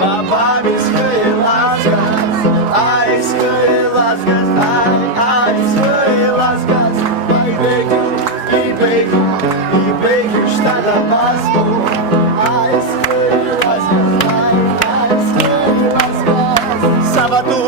Babami swoje laskas, aj swoje laskas, aj swoje laskas. I beijo está na basco, aj swoje laskas, aj swoje laskas. Sábado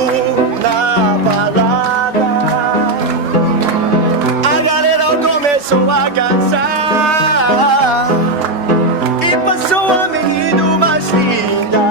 na balada, a galera começou a dançar e passou a menina mais linda.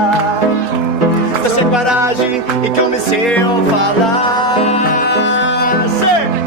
Eu sem coragem e comecei a falar.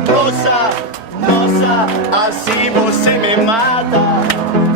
Nossa, nossa, assim você me mata.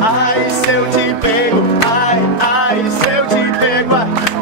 Ai, se eu te pego, ai, se eu te pego.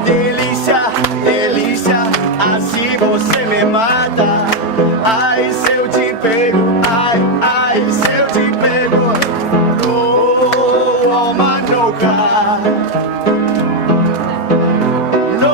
Delícia, delícia, assim você me mata. Ai, se eu te pego, ai, se eu te pego. No, woman, no cry. No,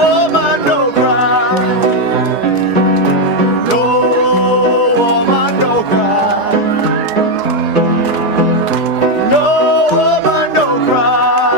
woman, no cry. No, woman, no cry. No, woman, no cry.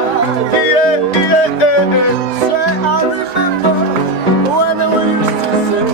Yeah, yeah, yeah. Say, I remember when we used to say,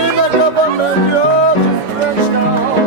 in a couple of years, stretched out.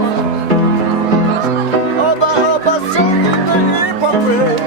Oba, something the hypocrite.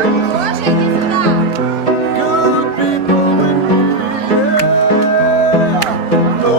Good people with me, yeah. No,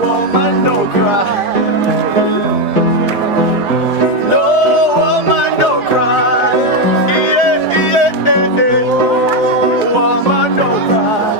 woman, no cry. No, woman, no cry. Yeah, yeah, yeah. Woman, no cry.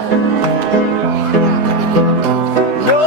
No,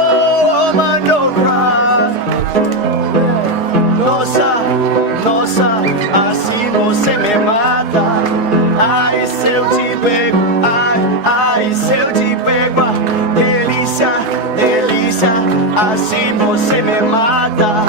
woman, no cry. Nossa, nossa, assim você me mata. Ai, se eu te pego, ai, se eu te pego. Delícia, delícia, assim você me mata.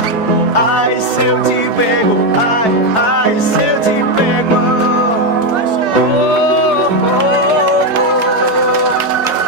Ai, se eu te pego, ai, se eu te pego.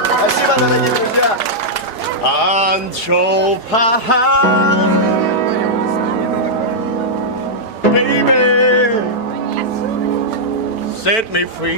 Спасибо, дорогие друзья. Антропа, baby, set me free.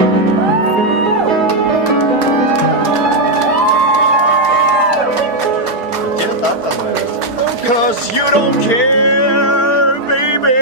Cause you don't care, baby,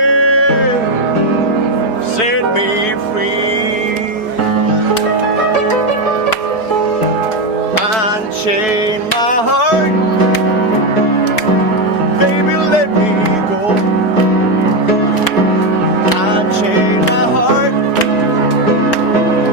set me free. Unchain my heart, baby, let me go. Unchain my heart,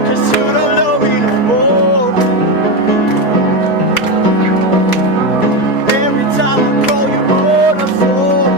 'cause you don't love me no more. Every time I call you on the phone,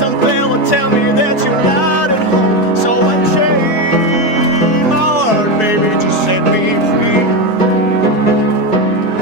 something will tell me that you're not at home. So unchain my heart, baby, just set me free.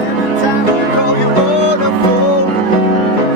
Every time I call you on the phone,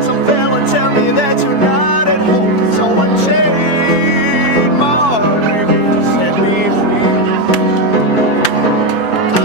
something will tell me that you're not at home. So unchain my heart, baby, just set me free.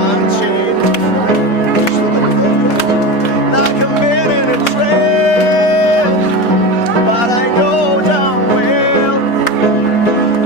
Unchain my heart, like a man in a trance. But I know damn well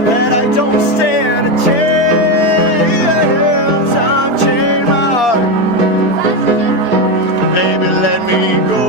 that I don't stand a chance. Unchain my heart, baby, let me go.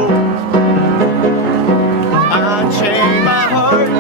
Unchain my heart,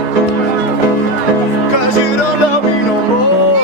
'cause you don't love me no more.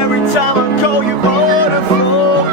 Every time I call you on the phone,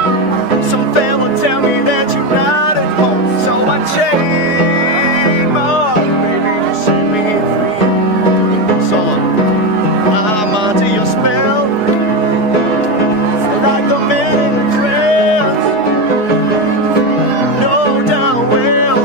something will tell me that you're not at home. So unchain my heart, baby, just set me free. So I'm under your spell, like a man in a trance. No damn well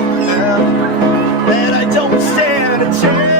that I don't stand a chance.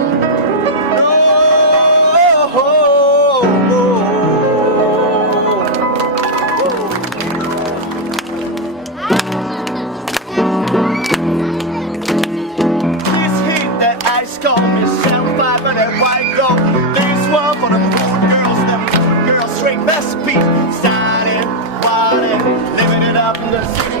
up in the city.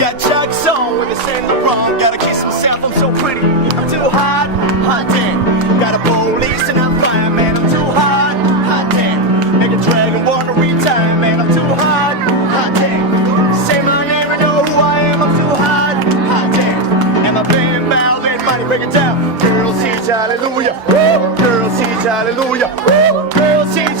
Got Chuck's on with the same LeBron. Gotta kiss myself, I'm so pretty. I'm too hot, hot damn. Got a police and I'm fireman. I'm too hot, hot damn. Make a dragon wanna retire, man. I'm too hot, hot damn. Say my name and know who I am. I'm too hot, hot damn. And my band bound and money break it down. Girls teach hallelujah. Woo! Girls teach hallelujah. Woo! Girls teach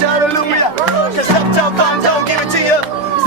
hallelujah. Cause Uptown Funk don't give it to you.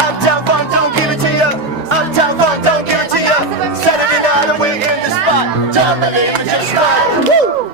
Uptown Funk don't give it to you. Uptown Funk don't give it to you. Saturday night and we're in the spot. Don't believe it, just right. Woo!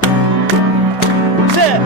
Yeah.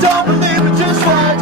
Don't believe it, just right.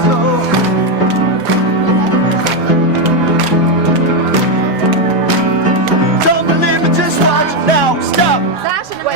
Don't believe it, just watch. Now stop.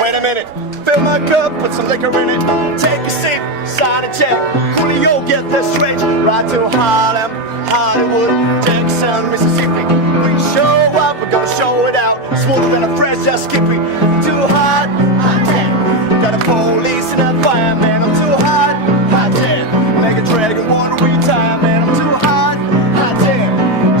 Wait a minute. Fill my cup, put some liquor in it. Take a seat, sign a check. Julio, get this straight. Ride to Harlem, Hollywood, Jackson, Mississippi. We show up, we're gonna show it out. Smoother than a fresh just skippy. Too hot, hot damn. Got a police and a fireman. I'm too hot, hot damn. Make a dragon wanna retire, man. I'm too hot, hot damn.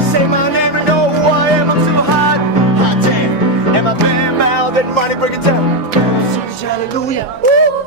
Say my name and know who I am. I'm too hot, hot damn. And my band mouth and money break it down. Girls teach hallelujah.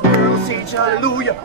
Girls teach hallelujah.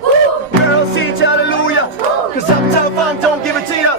Girls teach hallelujah. Cause Uptown Funk don't give it to you.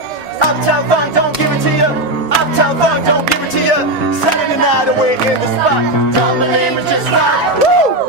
Uptown Funk don't give it to you. Uptown Funk don't give it to you. Saturday night away in the spot. Don't believe it, just right. Woo!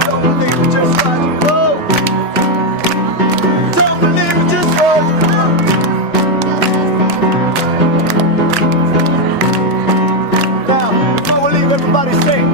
Don't believe it, just right. Whoa! Don't believe it, just right. Now, before we leave, everybody sing.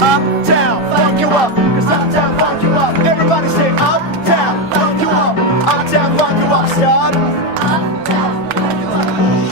Uptown, funk you up, cause Uptown funk you up. Everybody say Uptown, funk you up. Uptown, funk you up, start. Uptown, funk you up.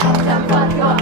Uptown, funk you up.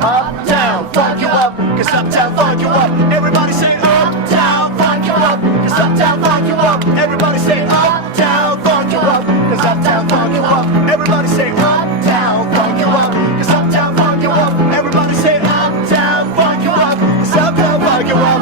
Uptown, funk you up, cause Uptown funk you up. Everybody say Uptown, funk you up, cause Uptown funk you up. Everybody say Uptown, funk you up, cause Uptown funk you up. Everybody say Uptown, funk you up, cause Uptown funk you up. Everybody say Uptown, funk you up, cause Uptown funk you up.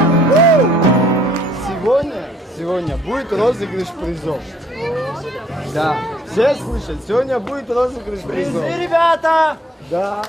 Сегодня будет розыгрыш призов. Да, все слышат, сегодня будет розыгрыш призов. Призы, ребята! Да,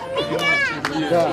да.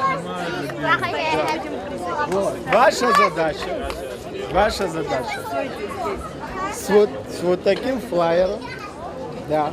Вот. Ваша задача с вот таким флаером, да,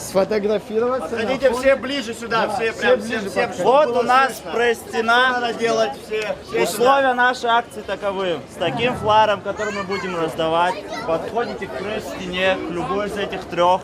сфотографироваться. Ходите все ближе сюда, Да, все все прям, ближе все. подходите. Вот Было у нас слышно. пресс-стена. Надо делать все. Условия нашей акции таковы. С таким флаером, который мы будем раздавать, подходите к пресс-стене, к любой из этих трех,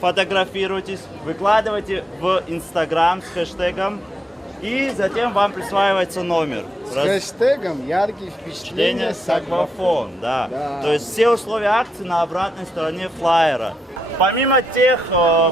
фотографируйтесь, выкладывайте в Инстаграм с хэштегом, и затем вам присваивается номер. С хэштегом яркие впечатления с Аквафон, да. Да. То есть все условия акции на обратной стороне флаера. Помимо тех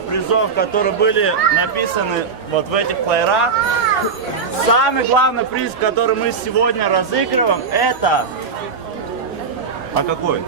призов, которые были написаны вот в этих флаерах, самый главный приз, который мы сегодня разыгрываем, это... А какой?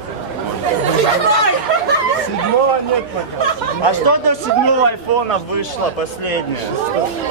Седьмого нет пока. А что до 7-го айфона вышло последнее?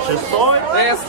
6-й? S.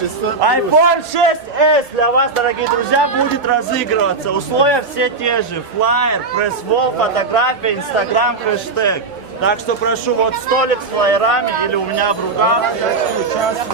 iPhone 6s для вас, дорогие друзья, будет разыгрываться. Условия все те же. Флаер, пресс-вол, фотография, Инстаграм, хэштег. Так что прошу, вот столик с флаерами или у меня в руках.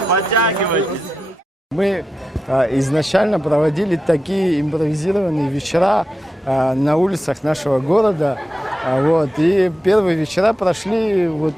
Подтягивайтесь. Мы изначально проводили такие импровизированные вечера на улицах нашего города. Вот. И первые вечера прошли вот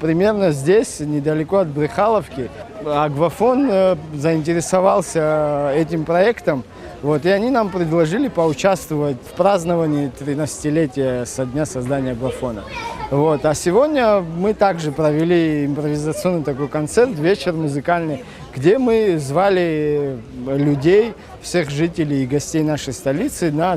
примерно здесь, недалеко от Брехаловки. Аквафон заинтересовался этим проектом. Вот, и они нам предложили поучаствовать в праздновании 13-летия со дня создания Аквафона. Вот. А сегодня мы также провели импровизационный такой концерт, вечер музыкальный, где мы звали людей, всех жителей и гостей нашей столицы на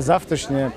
завтрашнее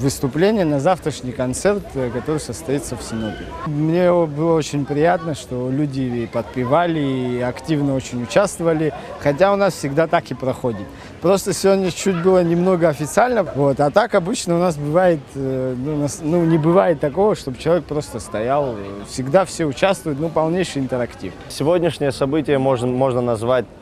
выступление, на завтрашний концерт, который состоится в Синопе. Мне было очень приятно, что люди и подпевали, и активно очень участвовали, хотя у нас всегда так и проходит. Просто сегодня чуть было немного официально, вот, а так обычно у нас бывает, не бывает такого, чтобы человек просто стоял, всегда все участвуют, полнейший интерактив. Сегодняшнее событие можно назвать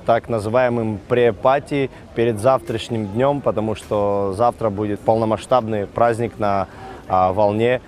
так называемым пре-пати перед завтрашним днем, потому что завтра будет полномасштабный праздник на волне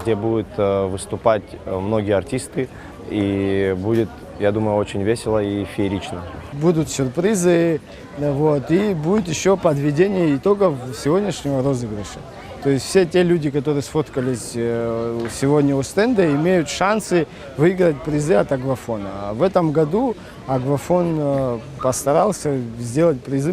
где будут выступать многие артисты. И будет, я думаю, очень весело и феерично. Будут сюрпризы, вот, и будет еще подведение итогов сегодняшнего розыгрыша. То есть все те люди, которые сфоткались сегодня у стенда, имеют шансы выиграть призы от Аквафона. А в этом году Аквафон постарался сделать призы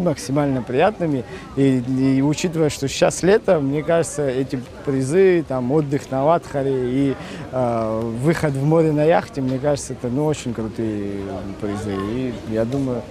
максимально приятными. И учитывая, что сейчас лето, мне кажется, эти призы, там, отдых на Ватхаре и выход в море на яхте, мне кажется, это очень крутые призы. И я думаю,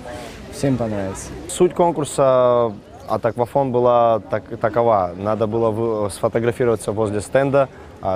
всем понравится. Суть конкурса от Аквафон была такова. Надо было сфотографироваться возле стенда,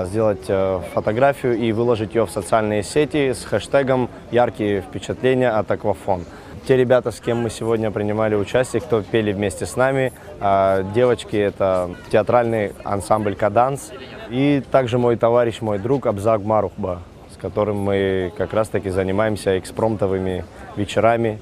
сделать фотографию и выложить ее в социальные сети с хэштегом «Яркие впечатления от Аквафон». Те ребята, с кем мы сегодня принимали участие, кто пели вместе с нами, девочки, это театральный ансамбль «Каданс». И также мой товарищ, мой друг Абзак Марухба, с которым мы как раз-таки занимаемся экспромтовыми вечерами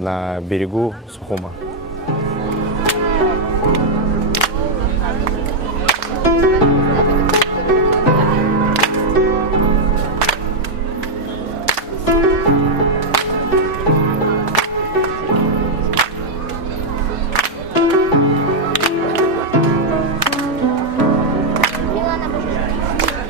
на берегу Сухума.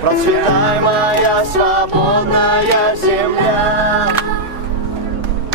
Процветай, моя свободная земля.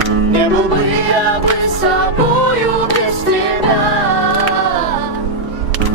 Не был бы я бы собою без тебя.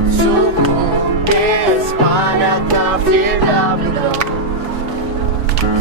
Сухум беспамятно в тебя влюблен.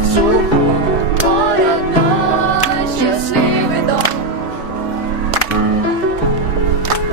Сухум, мой родной, счастливый дом.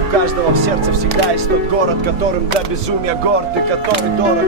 У каждого в сердце всегда есть тот город, которым до безумия горд и который дорог.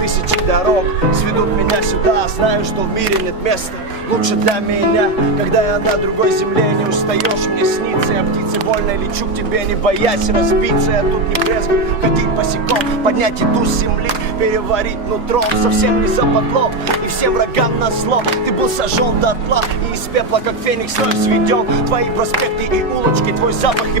Тысячи дорог сведут меня сюда. Знаю, что в мире нет места лучше для меня. Когда я на другой земле, не устаешь мне снится. Я птицей вольно лечу к тебе, не боясь разбиться. Я тут не брезгую ходить босиком, поднять еду с земли, переварить нутром. Совсем не западло и всем врагам назло. Ты был сожжен дотла и из пепла, как феникс, вновь сведен. Твои проспекты и улочки, твой запах и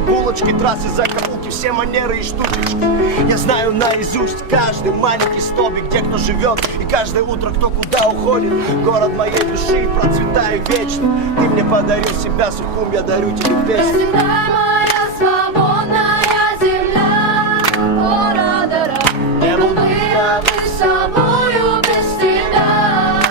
булочки, трассы, закоулки, все манеры и штучечки. Я знаю наизусть каждый маленький столбик, где кто живет, и каждое утро кто куда уходит. Город моей души, процветай вечно. Ты мне подарил себя, Сухум, я дарю тебе песню. Процветай, моя свободная земля, города. Не был бы я бы собою без тебя,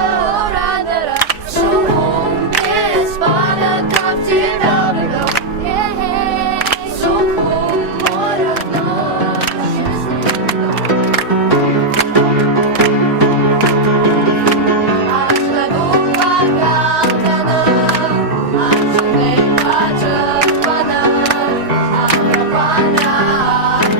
города. Сухум беспамятно в тебя влюблен. Сухум, мой родной, счастливый дом.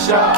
Marşa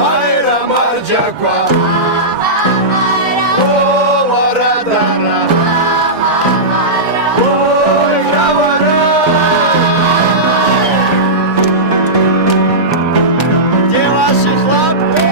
Hayra marcakwa Oh waradara Oh yavara Где ваши хлопцы?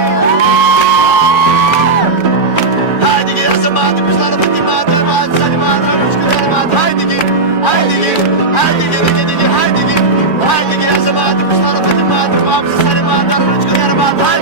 Haydi gel zamanı kuşlara Fatima'da Hadi Salima'da Rüçkü Derman'da Haydi gel Haydi gel Haydi gel Haydi gel Haydi gel Haydi gel zamanı kuşlara Fatima'da Babsı Salima'da Rüçkü Derman'da Haydi